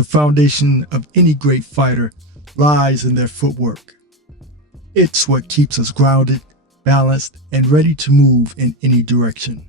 the foundation of any great fighter lies in their footwork. It's what keeps us grounded, balanced, and ready to move in any direction.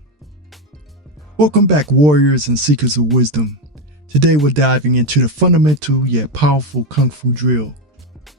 Welcome back, warriors and seekers of wisdom. Today we're diving into the fundamental yet powerful Kung Fu drill,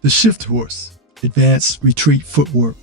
the shift horse, advanced retreat footwork.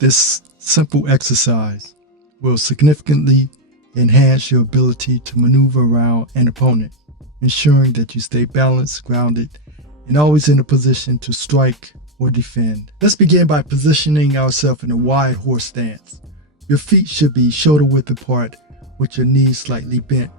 This simple exercise will significantly enhance your ability to maneuver around an opponent, ensuring that you stay balanced, grounded, and always in a position to strike or defend. Let's begin by positioning ourselves in a wide horse stance. Your feet should be shoulder width apart with your knees slightly bent.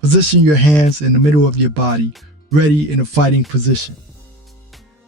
Position your hands in the middle of your body, ready in a fighting position.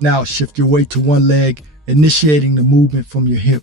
Now shift your weight to one leg, initiating the movement from your hip.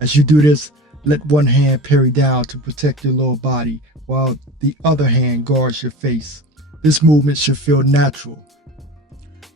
As you do this, let one hand parry down to protect your lower body, while the other hand guards your face. This movement should feel natural.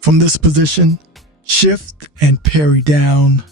From this position, shift and parry down.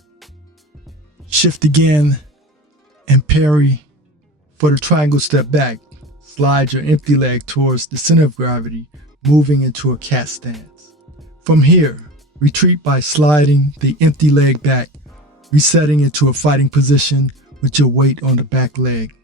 Shift again and parry. For the triangle step back, slide your empty leg towards the center of gravity, moving into a cat stance. From here, retreat by sliding the empty leg back, resetting into a fighting position with your weight on the back leg.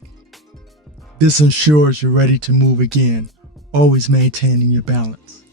This ensures you're ready to move again, always maintaining your balance.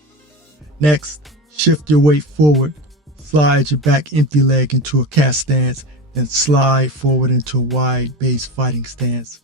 Next, shift your weight forward, slide your back empty leg into a cat stance, then slide forward into a wide base fighting stance.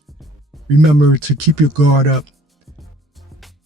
Remember to keep your guard up.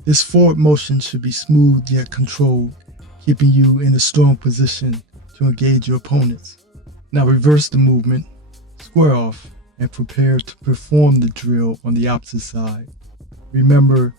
This forward motion should be smooth yet controlled, keeping you in a strong position to engage your opponents. Now reverse the movement, square off, and prepare to perform the drill on the opposite side. Remember,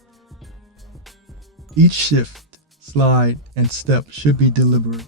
each shift, slide, and step should be deliberate,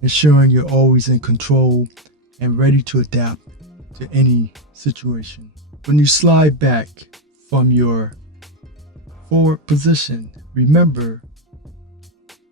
ensuring you're always in control and ready to adapt to any situation. When you slide back from your forward position, remember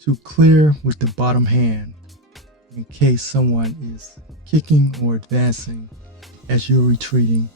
to clear with the bottom hand in case someone is kicking or advancing as you're retreating.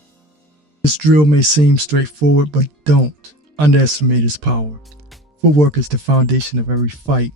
This drill may seem straightforward, but don't underestimate its power. Footwork is the foundation of every fight.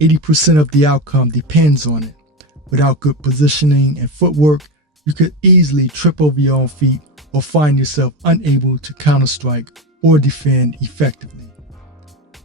80% of the outcome depends on it. Without good positioning and footwork, you could easily trip over your own feet or find yourself unable to counter-strike or defend effectively.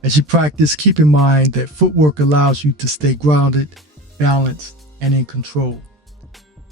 As you practice, keep in mind that footwork allows you to stay grounded, balanced, and in control.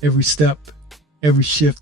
Every step, every shift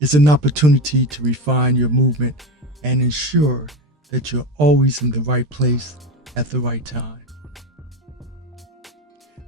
is an opportunity to refine your movement and ensure that you're always in the right place at the right time.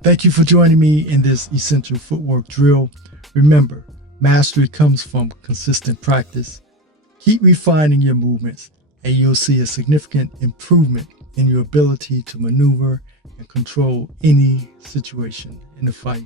Thank you for joining me in this essential footwork drill. Remember, mastery comes from consistent practice. Keep refining your movements and you'll see a significant improvement in your ability to maneuver and control any situation in the fight.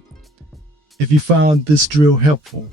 If you found this drill helpful,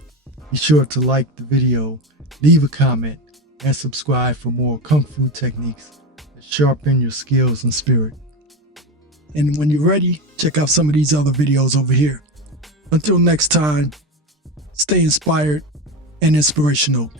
be sure to like the video, leave a comment, and subscribe for more Kung Fu techniques that sharpen your skills and spirit. And when you're ready, check out some of these other videos over here. Until next time, stay inspired and inspirational.